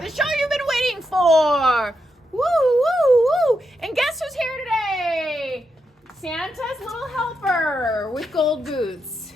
the show you've been waiting for. Woo, woo, woo. And guess who's here today? Santa's little helper with gold boots.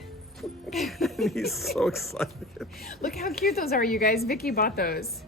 He's so excited. Look how cute those are, you guys. Vicky bought those.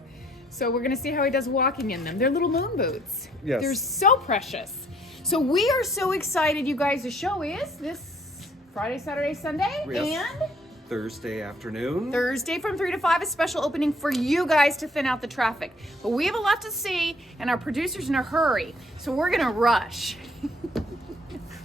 So we're going to see how he does walking in them. They're little moon boots. Yes. They're so precious. So we are so excited, you guys. The show is this Friday, Saturday, Sunday, Yes. and Thursday afternoon. Thursday from 3 to 5, a special opening for you guys to thin out the traffic. But we have a lot to see, and our producer's in a hurry, so we're going to rush.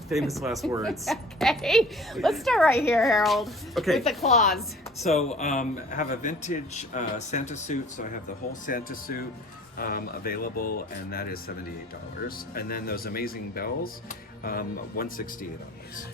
Famous last words. Okay, let's start right here, Harold. Okay. With the claws. So I have a vintage Santa suit. So I have the whole Santa suit available, and that is $78. And then those amazing bells, $168.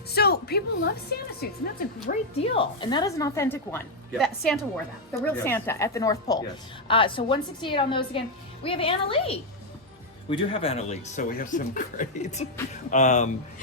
So people love Santa suits, and that's a great deal. And that is an authentic one. Yep. That Santa wore that, the real Yes. Santa at the North Pole. Yes. So $168 on those again. We have Anna Lee. We do have Annalise, so we have some great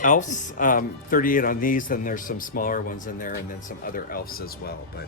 elves. 38 on these, and there's some smaller ones in there, and then some other elves as well. But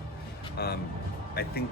I think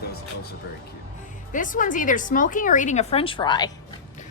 those elves are very cute. This one's either smoking or eating a French fry.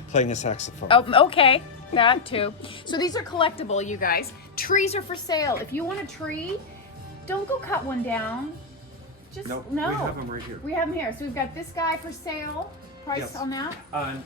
Playing a saxophone. Oh, okay, that too. So these are collectible, you guys. Trees are for sale. If you want a tree, don't go cut one down. Just Nope, no. we have them right here. We have them here. So we've got this guy for sale. Price Yes. on that?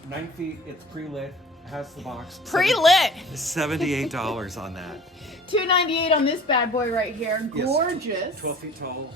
9 feet. It's pre-lit. Has the box. Pre-lit. $78 on that. $298 on this bad boy right here. Yes. Gorgeous. 12 feet tall.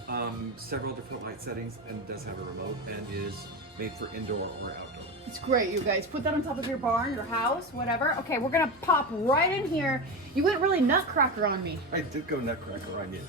Several different light settings, and does have a remote, and is made for indoor or outdoor. It's great, you guys. Put that on top of your barn, your house, whatever. Okay, we're gonna pop right in here. You went really nutcracker on me. I did go nutcracker on you.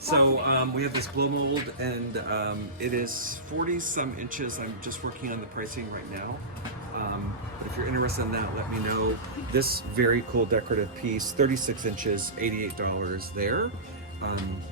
So we have this blow mold, and it is 40 some inches. I'm just working on the pricing right now. But if you're interested in that, let me know. This very cool decorative piece, 36 inches, $88 there.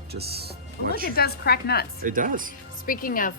Just Look, watch. it does crack nuts. It does. Speaking of,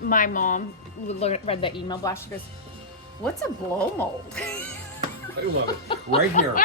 my mom read the email blast. She goes, "What's a blow mold?" I love it. Right here.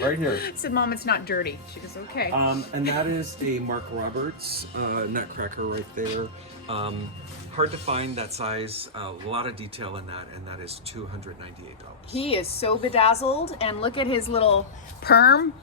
Right here. I said, "Mom, it's not dirty." She goes, "Okay." And that is a Mark Roberts nutcracker right there. Hard to find that size. A lot of detail in that, and that is $298. He is so bedazzled, and look at his little perm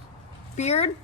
beard.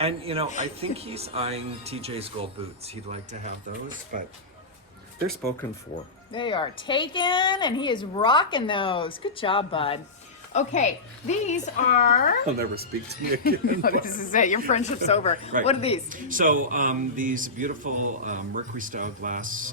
And you know, I think he's eyeing TJ's gold boots. He'd like to have those, but they're spoken for. They are taken, and he is rocking those. Good job, bud. Okay, these are. He'll never speak to me again. This is it. Your friendship's over. Right. What are these? So these beautiful Mercury style glass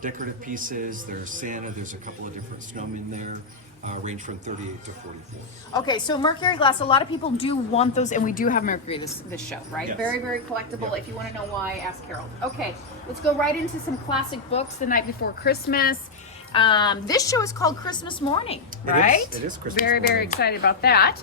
decorative pieces. There's Santa. There's a couple of different snowmen there. Range from 38 to 44. Okay, so Mercury glass. A lot of people do want those, and we do have Mercury this show, right? Yes. Very, very collectible. Yeah. If you want to know why, ask Harold. Okay, let's go right into some classic books. The Night Before Christmas. This show is called Christmas Morning, It is. right? It is Christmas Very, very Morning. excited about that.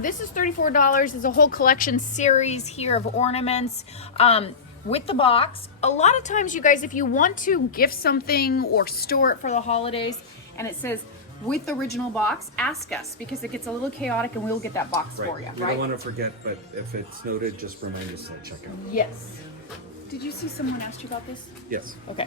This is $34. There's a whole collection series here of ornaments. With the box. A lot of times, you guys, if you want to gift something or store it for the holidays, and it says with the original box, ask us, because it gets a little chaotic, and we'll get that box for you, We right? don't want to forget, but if it's noted, just remind us at checkout. Yes. Did you see someone asked you about this? Yes. Okay.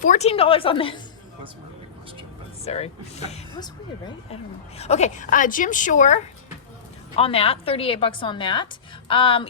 $14 on this. That's my only question. Sorry. It was weird, right? I don't know. Okay, Jim Shore on that, $38 on that.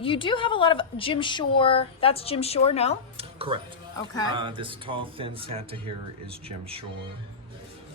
You do have a lot of Jim Shore. That's Jim Shore, no? Correct. Okay. This tall, thin Santa here is Jim Shore,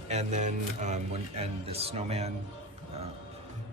and then and the snowman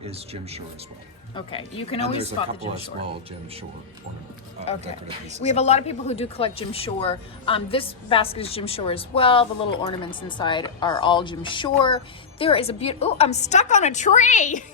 is Jim Shore as well. Okay, you can And always there's a spot the couple Jim of Shore. small Jim Shore ornament. Okay. decorative pieces. We have a lot of people who do collect Jim Shore. This basket is Jim Shore as well. The little ornaments inside are all Jim Shore. There is a beautiful. Oh, I'm stuck on a tree.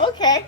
Okay.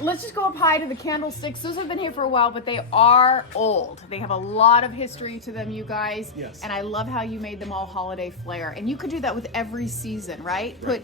Let's just go up high to the candlesticks. Those have been here for a while, but they are old. They have a lot of history to them, you guys. Yes. And I love how you made them all holiday flair. And you could do that with every season, right? Put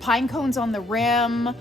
pine cones on the rim.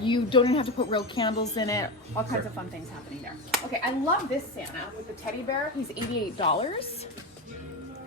You don't even have to put real candles in it. All kinds of fun things happening there. Okay, I love this Santa with the teddy bear. He's $88.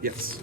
Yes.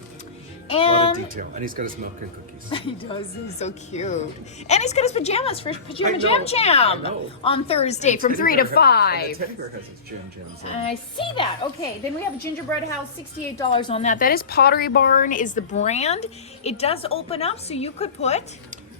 A lot of And detail. And he's got his milk and cookies. he does. He's so cute. And he's got his pajamas for Pajama I know, Jam I Jam know. on Thursday from 3 to 5. And the teddy bear has its jam jams. I see that. Okay, then we have a gingerbread house, $68 on that. That is Pottery Barn is the brand. It does open up, so you could put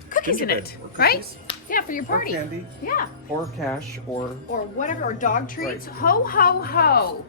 cookies in it, Gingerbread or right? cookies. Yeah, for your party. candy. Yeah, Or cash, or or whatever, or dog treats. Right. Ho, ho, ho.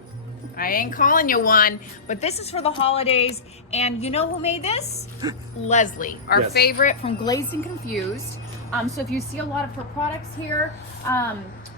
I ain't calling you one, but this is for the holidays. And you know who made this? Leslie, our Yes. favorite from Glazed and Confused. So if you see a lot of her products here,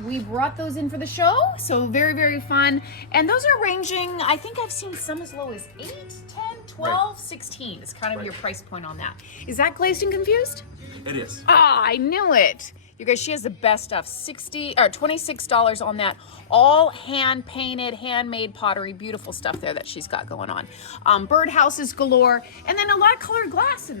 we brought those in for the show. So very, very fun. And those are ranging, I think I've seen some as low as 8, 10, 12, Right. 16 is kind of Right. your price point on that. Is that Glazed and Confused? it is. Ah, I knew it. You guys, she has the best stuff. $26 on that. All hand painted, handmade pottery. Beautiful stuff there that she's got going on. Birdhouses galore, and then a lot of colored glass in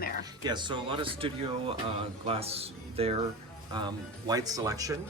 there. Yeah, so a lot of studio glass there, white selection,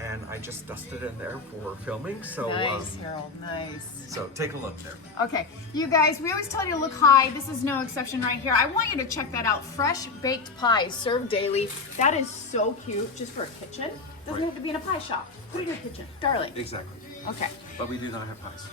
and I just dusted in there for filming. So, Harold. Nice. so take a look there. Okay, you guys, we always tell you to look high. This is no exception right here. I want you to check that out. Fresh baked pies served daily. That is so cute, just for a kitchen. Doesn't Right. have to be in a pie shop. Put it in your kitchen, darling. Exactly. Okay. But we do not have pies.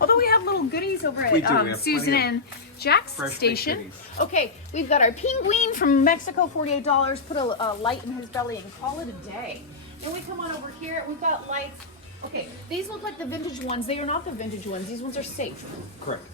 Although we have little goodies over We at do, we have Susan plenty of and Jack's fresh baked station. goodies. Okay, we've got our penguin from Mexico, $48. Put a light in his belly and call it a day. Then we come on over here, we've got lights. Okay, these look like the vintage ones. They are not the vintage ones. These ones are safe. Correct.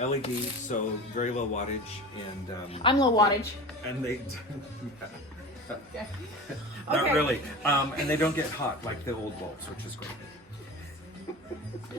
LED, so very low wattage, and I'm low wattage. and they Okay. not Okay. really, and they don't get hot like the old bulbs, which is great.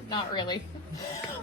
Not really.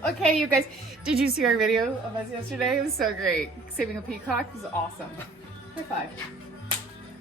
Okay, you guys, did you see our video of us yesterday? It was so great. Saving a peacock was awesome. High five.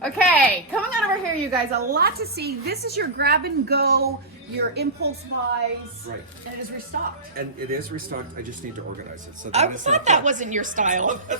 Okay, coming on over here, you guys, a lot to see. This is your grab and go, your impulse buys. Right. And it is restocked. And it is restocked. I just need to organize it. So I that is thought not that wasn't your style. I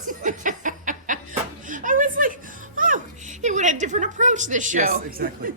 was like, oh, he went a different approach this show. Yes, exactly.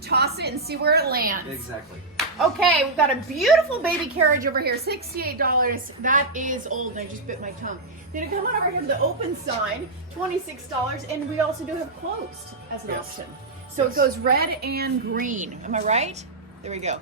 Toss it and see where it lands. Exactly. Okay, we've got a beautiful baby carriage over here, $68. That is old, and I just bit my tongue. Then come on over here to the open side, $26, and we also do have closed as an Yes. option. So Yes. it goes red and green. Am I right? There we go.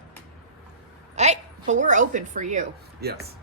All right, but we're open for you. Yes.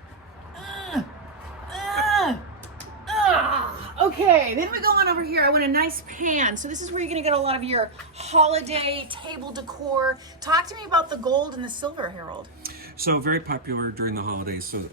Okay, then we go on over here. I want a nice pan. So this is where you're gonna get a lot of your holiday table decor. Talk to me about the gold and the silver, Harold. So very popular during the holidays. So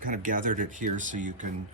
kind of gathered it here so you can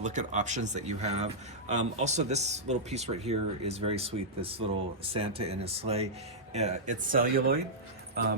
look at options that you have. Also, this little piece right here is very sweet. This little Santa in a sleigh. It's celluloid.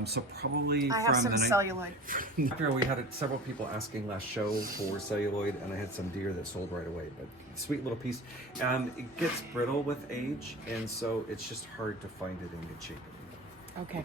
So probably I have from some the celluloid. Here we had several people asking last show for celluloid, and I had some deer that sold right away. But sweet little piece. It gets brittle with age, and so it's just hard to find it in good shape anymore. Okay.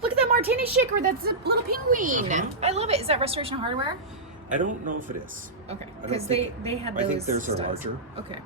Look at that martini shaker. That's a little penguin. Uh-huh. I love it. Is that Restoration Hardware? I don't know if it is. Okay. I don't Because they think- had I those. think theirs are studs. larger. Okay.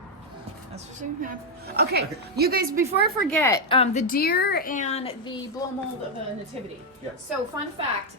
That's what you have. Okay, you guys, before I forget, the deer and the blow mold of the nativity. Yes. So, fun fact,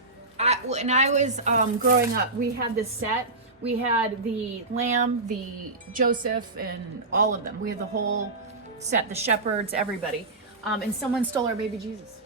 when I was growing up, we had this set. We had the lamb, the Joseph, and all of them. We had the whole set, the shepherds, everybody. And someone stole our baby Jesus.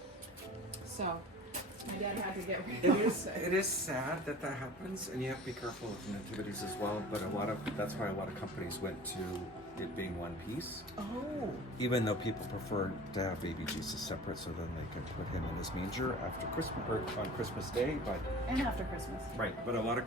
So, my dad had to get rid of It is sad that that happens, and you have to be careful with the nativities as well. But that's why a lot of companies went to it being one piece. Oh. Even though people prefer to have baby Jesus separate, so then they can put him in his manger after Christmas or on Christmas Day. But And after Christmas. right, but a lot of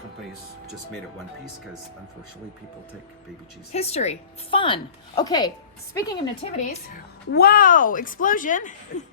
companies just made it one piece because unfortunately people take baby Jesus. History. Fun. Okay, speaking of nativities, wow, explosion.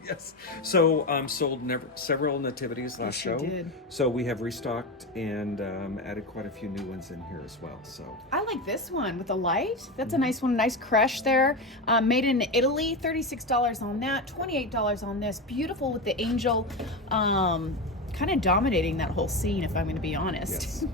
Yes. So sold several nativities last Yes, you show. did. So we have restocked and added quite a few new ones in here as well. So I like this one with the light. That's a nice one, nice crush there. Made in Italy, $36 on that, $28 on this. Beautiful with the angel kind of dominating that whole scene, if I'm going to be honest. yes.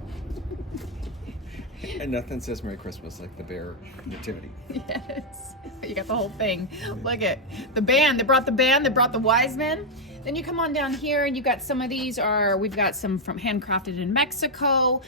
And nothing says Merry Christmas like the bear nativity. Yes. You got the whole thing. Look at the band. They brought the band. They brought the wise men. Then you come on down here and you got some of these we've got some from handcrafted in Mexico,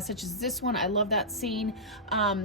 such as this one. I love that scene.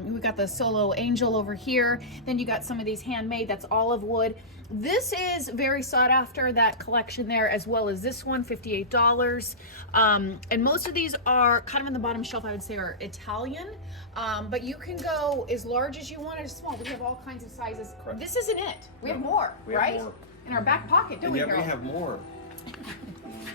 We got the solo angel over here. Then you got some of these handmade, that's olive wood. This is very sought after, that collection there, as well as this one, $58. And most of these are kind of in the bottom shelf, I would say, are Italian. But you can go as large as you want or as small. We have all kinds of sizes. Correct. This isn't it. We have more, We have right? more. In our back pocket, don't And we, yet we Harold? have more.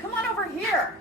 Come on over here.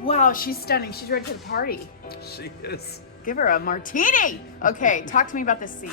Wow, she's stunning. She's ready for the party. She is. Give her a martini. Okay, talk to me about this scene.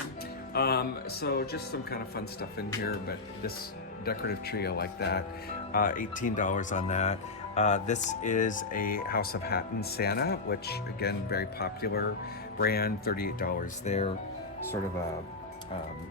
So just some kind of fun stuff in here, but this decorative tree, I like that. $18 on that. This is a House of Hatton Santa, which again, very popular brand, $38 there. Sort of a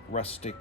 rustic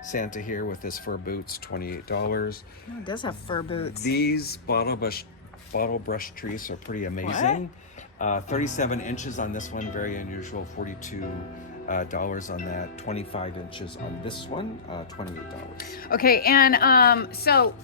Santa here with his fur boots, $28. Oh, it does have fur boots. These bottle brush trees are pretty amazing. 37 inches on this one, very unusual, $42 on that. 25 inches on this one, $28. Okay, and so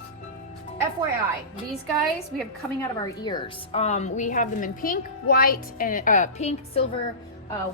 FYI, these guys we have coming out of our ears. We have them in pink, white, and pink, silver,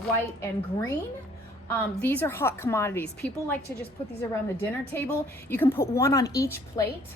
white, and green. These are hot commodities. People like to just put these around the dinner table. You can put one on each plate.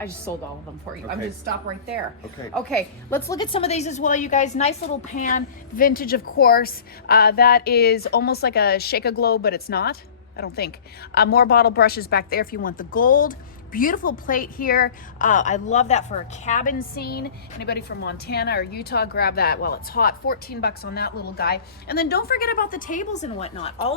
I just sold all of them for you. I'm Okay. just stop right there. Okay. Okay, let's look at some of these as well, you guys. Nice little pan, vintage, of course. That is almost like a Shake-a-Glow, but it's not, I don't think. More bottle brushes back there if you want the gold. Beautiful plate here. I love that for a cabin scene. Anybody from Montana or Utah, grab that while it's hot. 14 bucks on that little guy. And then don't forget about the tables and whatnot. All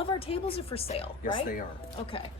of our tables are for sale, Yes, right? they are. Okay.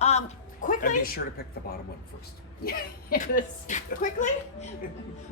And Quickly. be sure to pick the bottom one first. Yes. Quickly.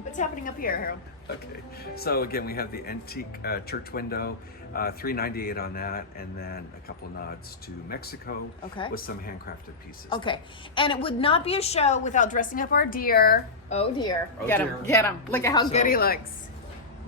What's happening up here, Harold? Okay, so again, we have the antique church window, $3.98 on that, and then a couple nods to Mexico Okay. with some handcrafted pieces. Okay. And it would not be a show without dressing up our deer. Oh dear. Oh, Get dear. him. Get him. Look at how good So- he looks.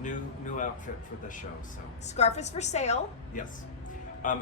New outfit for the show, so Scarf is for sale. yes.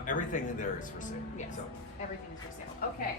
Everything in there is for sale. Yes. So. Everything is for sale. Okay.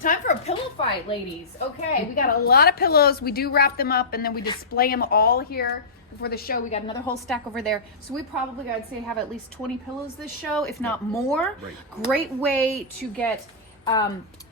Time for a pillow fight, ladies. Okay, we got a lot of pillows. We do wrap them up and then we display them all here before the show. We got another whole stack over there. So we probably, I'd say, have at least 20 pillows this show, if not more. Right. Great way to get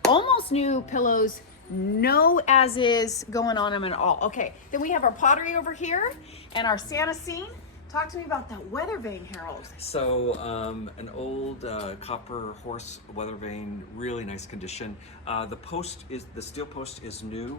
almost new pillows, no as is going on them at all. Okay, then we have our pottery over here and our Santa scene. Talk to me about that weather vane, Harold. So an old copper horse weather vane, really nice condition. The steel post is new.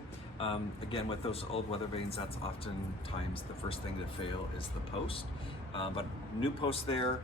Again, with those old weather vanes, that's oftentimes the first thing to fail is the post. But new post there,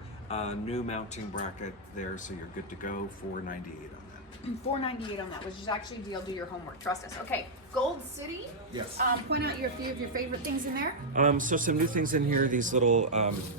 new mounting bracket there, so you're good to go. $4.98 on that. $4.98 on that, which is actually a deal. Do your homework. Trust us. Okay, Gold City. Yes. Point out a few of your favorite things in there. So some new things in here. These little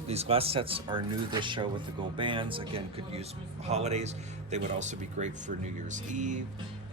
these glass sets are new this show with the gold bands. Again, could use holidays. They would also be great for New Year's Eve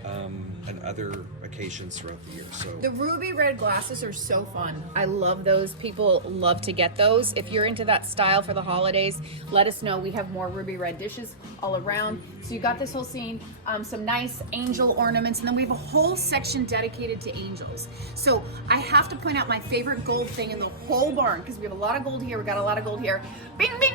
and other occasions throughout the year. So The ruby red glasses are so fun. I love those. People love to get those. If you're into that style for the holidays, let us know. We have more ruby red dishes all around. So you got this whole scene, some nice angel ornaments, and then we have a whole section dedicated to angels. So I have to point out my favorite gold thing in the whole barn, because we have a lot of gold here. We got a lot of gold here. Bing, bing,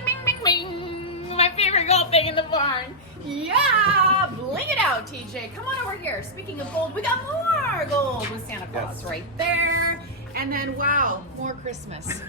bing, bing, bing. My favorite gold thing in the barn. Yeah, bling it out, TJ. Come on over here. Speaking of gold, we got more gold with Santa Claus Yes. right there. And then, wow, more Christmas.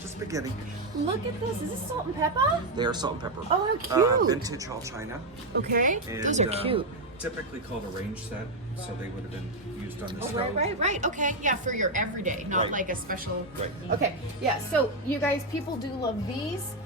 just beginning. Look at this. Is this salt and pepper? They are salt and pepper. Oh, how cute. Vintage Hall China. Okay. And, Those are cute. Typically called a range set, so they would have been used on the Oh, stove. right. Okay, yeah, for your everyday, not Right. like a special. Right. Okay, yeah, so you guys, people do love these.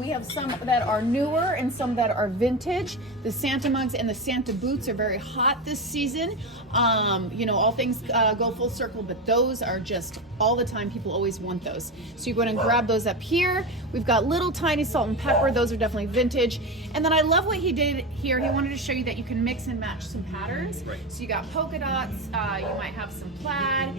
We have some that are newer and some that are vintage. The Santa mugs and the Santa boots are very hot this season. All things go full circle, but those are just all the time. People always want those. So you go and grab those up here. We've got little tiny salt and pepper. Those are definitely vintage. And then I love what he did here. He wanted to show you that you can mix and match some patterns. Right. So you got polka dots, you might have some plaid.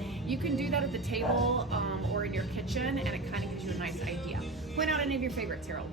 You can do that at the table or in your kitchen, and it kind of gives you a nice idea. Point out any of your favorites, Harold.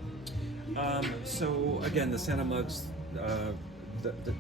So again, the Santa mugs,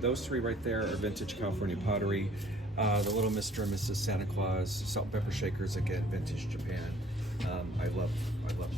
those three right there are vintage California pottery. The Little Mr. and Mrs. Santa Claus, salt and pepper shakers, again, vintage Japan. I love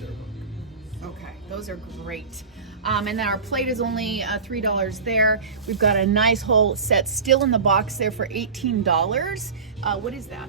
their work. Okay, those are great. And then our plate is only $3 there. We've got a nice whole set still in the box there for $18. What is that?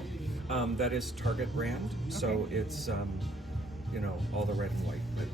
That is Target brand, so it's all the red and white, but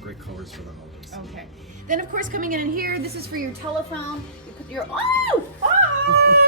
great colors for the holidays. Okay. Then of course coming in here, this is for your telephone. You put your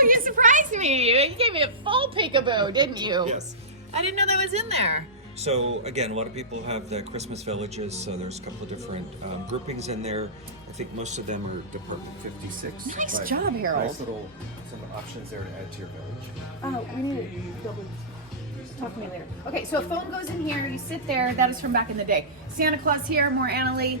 you surprised me. You gave me a full peekaboo, didn't you? Yes. I didn't know that was in there. So again, a lot of people have the Christmas villages, so there's a couple of different groupings in there. I think most of them are Department 56. Nice but job, Harold. Nice little some options there to add to your village. We need to talk to me later. Okay, so a phone goes in here, you sit there, that is from back in the day. Santa Claus here, more Annalie.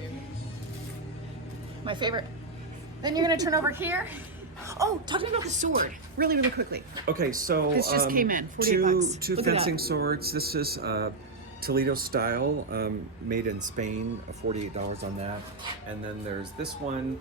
My favorite. Then you're gonna turn over here. Oh, talk to me about the sword, really, really quickly. Okay, so This just came in, 48 bucks. two Look it fencing up. swords. This is Toledo style, made in Spain. $48 on that. And then there's this one,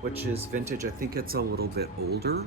which is vintage. I think it's a little bit older,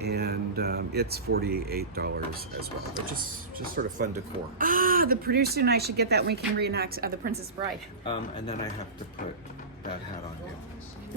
and it's $48 as well. But just sort of fun decor. Ah, the producer and I should get that when we can reenact The Princess Bride. And then I have to put that hat on you.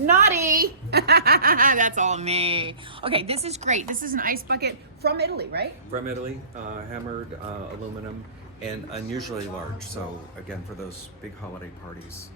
Naughty! That's all me. Okay, this is great. This is an ice bucket from Italy, right? From Italy, hammered aluminum, and unusually large. So again, for those big holiday parties,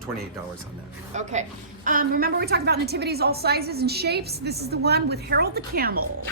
$28 on that. Okay. Remember we talked about nativities, all sizes and shapes? This is the one with Harold the Camel,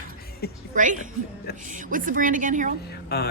right? Yes. What's the brand again, Harold?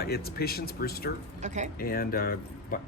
It's Patience Brewster, Okay. and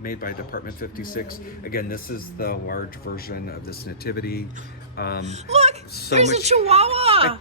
made by Department 56. Again, this is the large version of this nativity. Look, So there's a much- Chihuahua.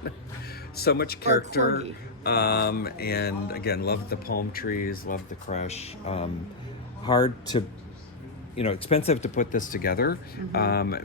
So much character, corgi. and again, love the palm trees, love the crush. Hard to, expensive to put this together.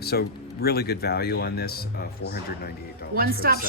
So really good value on this, $498. One-stop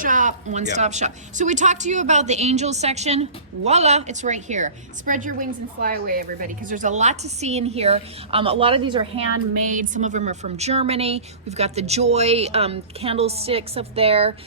shop. So we talked to you about the angels section. Voila, it's right here. Spread your wings and fly away, everybody, because there's a lot to see in here. A lot of these are handmade. Some of them are from Germany. We've got the Joy candlesticks up there.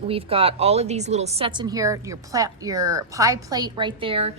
We've got all of these little sets in here. Your pie plate right there.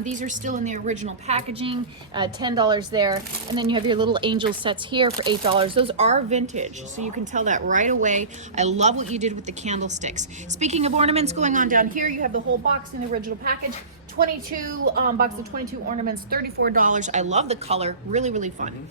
These are still in the original packaging, $10 there. And then you have your little angel sets here for $8. Those are vintage, so you can tell that right away. I love what you did with the candlesticks. Speaking of ornaments, going on down here, you have the whole box in the original package. 22, box of 22 ornaments, $34. I love the color, really, really fun.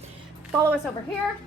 Follow us over here.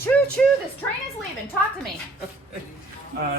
Choo choo, this train is leaving. Talk to me.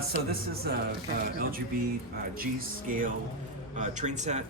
So this is a LGB G scale train set,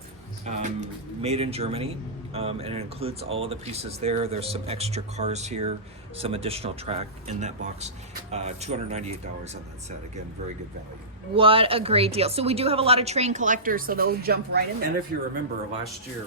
made in Germany, and it includes all of the pieces there. There's some extra cars here, some additional track in that box. $298 on that set. Again, very good value. What a great deal. So we do have a lot of train collectors, so they'll jump right in there. And if you remember, last year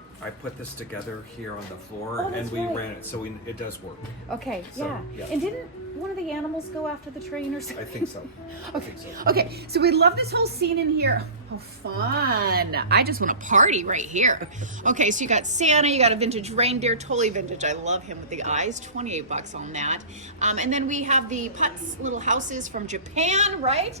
I put this together here on the floor, Oh, that's and we right. ran it, so it does work. Okay, So, yeah. yeah. And didn't one of the animals go after the train or something? I think so. Okay. Okay, so we love this whole scene in here. Oh, fun. I just want to party right here. Okay, so you got Santa, you got a vintage reindeer, totally vintage. I love him with the eyes, $28 on that. And then we have the Putz little houses from Japan, right?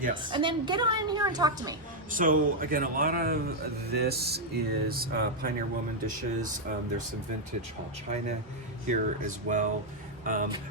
Yes. And then get on in here and talk to me. So again, a lot of this is Pioneer Woman dishes. There's some vintage Hall China here as well.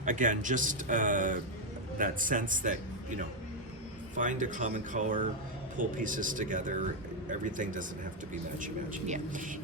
Again, just that sense that, find a common color, pull pieces together. Everything doesn't have to be matchy-matchy. Yeah,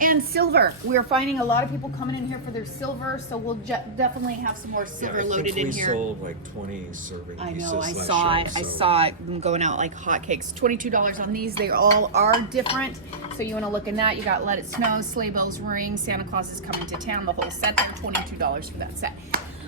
and silver. We're finding a lot of people coming in here for their silver, so we'll definitely have some more silver I loaded think in we here. sold like 20 serving I pieces know, I last saw year, it. I so- saw it them going out like hotcakes. $22 on these. They all are different. So you want to look in that. You got Let It Snow, Sleigh Bells Ring, Santa Claus is Coming to Town, the whole set there, $22 for that set.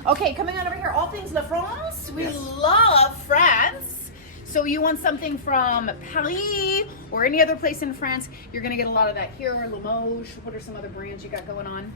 Okay, coming on over here, all things La France. We Yes. love France. So you want something from Paris or any other place in France, you're going to get a lot of that here. Limoges. What are some other brands you got going on?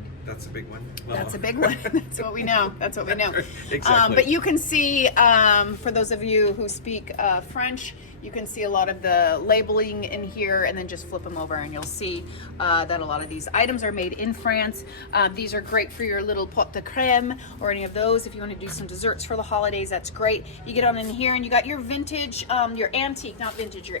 That's a big one. That's a big one. That's what we know. That's what we know. Exactly. But you can see, for those of you who speak French, You can see a lot of the labeling in here, and then just flip them over and you'll see that a lot of these items are made in France. These are great for your little pot de creme or any of those. If you want to do some desserts for the holidays, that's great. You get on in here and you got your vintage, your antique, not vintage, your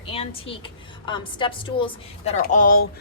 antique step stools that are all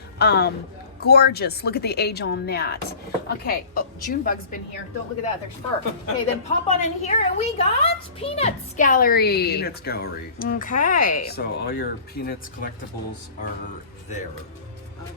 gorgeous. Look at the age on that. Okay, oh, Junebug's been here. Don't look at that, there's fur. Okay, then pop on in here and we got Peanuts Gallery. Peanuts Gallery. Okay. So all your Peanuts collectibles are there.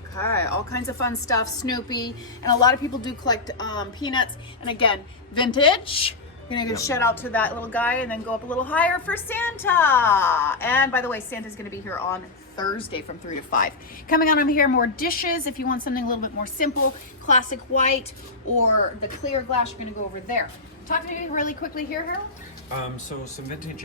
Okay, all kinds of fun stuff, Snoopy, and a lot of people do collect Peanuts. And again, vintage. Gonna give a shout out to that little guy and then go up a little higher for Santa. And by the way, Santa's gonna be here on Thursday from 3 to 5. Coming on here, more dishes. If you want something a little bit more simple, classic white or the clear glass, you're gonna go over there. Talk to me really quickly here, Harold. So some vintage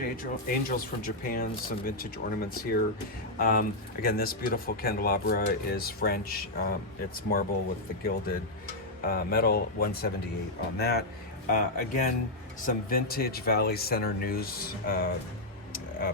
angels from Japan, some vintage ornaments here. Again, this beautiful candelabra is French. It's marble with the gilded metal, 178 on that. Again, some vintage Valley Center News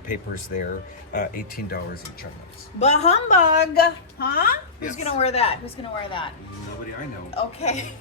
papers there, $18 each on those. Bah humbug, huh? Who's Yes. gonna wear that? Who's gonna wear that? Nobody I know. Okay.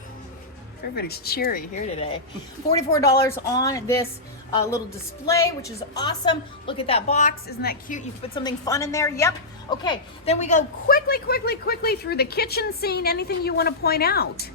Everybody's cheery here today. $44 on this little display, which is awesome. Look at that box. Isn't that cute? You can put something fun in there. Yep. Okay. Then we go quickly through the kitchen scene. Anything you want to point out?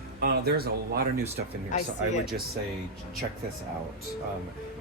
There's a lot of new stuff in here, I so see I would it. just say check this out.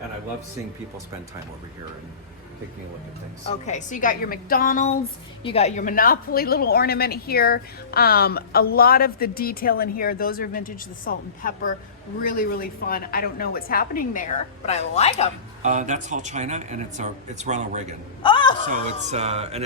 And I love seeing people spend time over here and taking a look at things. Okay, so you got your McDonald's, you got your Monopoly little ornament here. A lot of the detail in here, those are vintage, the salt and pepper. Really, really fun. I don't know what's happening there, but I like them. That's Hall China, and it's Ronald Reagan. Oh! So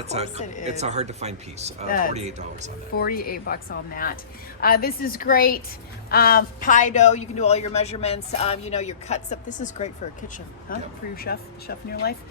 course it it's is. a hard to find piece. That's $48 on that. $48 on that. This is great. Pie dough, you can do all your measurements, your cuts up. This is great for a kitchen, huh? Yeah. For your chef in your life.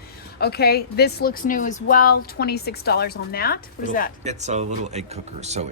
Okay, this looks new as well. $26 on that. What is that? It's a little egg cooker. So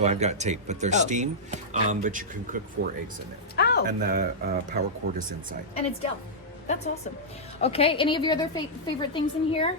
I've got tape, but there's steam, but you can cook 4 eggs in it. Oh. And the power cord is inside. And it's Dell. That's awesome. Okay, any of your other favorite things in here?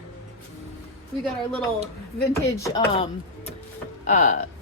We got our little vintage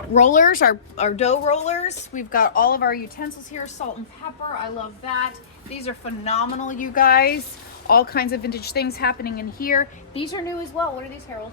rollers, our dough rollers. We've got all of our utensils here, salt and pepper. I love that. These are phenomenal, you guys. All kinds of vintage things happening in here. These are new as well. What are these, Harold?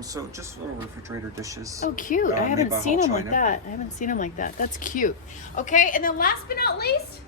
So just little refrigerator dishes. Oh, cute. I made haven't by seen Hall them like China. that. I haven't seen them like that. That's cute. Okay, and then last but not least,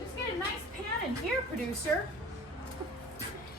just get a nice pan in here, producer.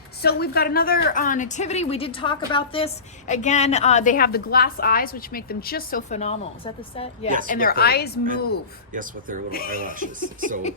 So we've got another nativity. We did talk about this. Again, they have the glass eyes, which make them just so phenomenal. Is that the set? Yeah. Yes, and with their the- eyes and- move. Yes, with their little eyelashes. So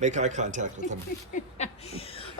make eye contact with them.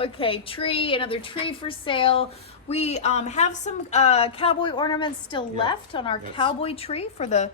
Okay, tree, another tree for sale. We have some cowboy ornaments still left on our Yes. cowboy tree for the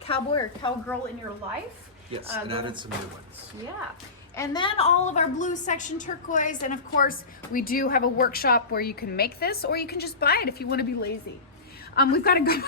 cowboy or cowgirl in your life. Yes, and added some new ones. Yeah. And then all of our blue section turquoise. And of course, we do have a workshop where you can make this or you can just buy it if you want to be lazy. We've got a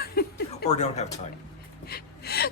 Or don't have time.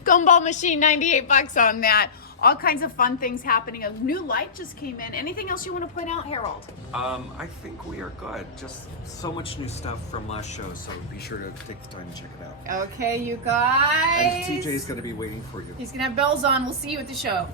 gumball machine, $98 on that. All kinds of fun things happening. A new light just came in. Anything else you want to point out, Harold? I think we are good. Just so much new stuff from last show, so be sure to take the time to check it out. Okay, you guys. And TJ's going to be waiting for you. He's going to have bells on. We'll see you at the show.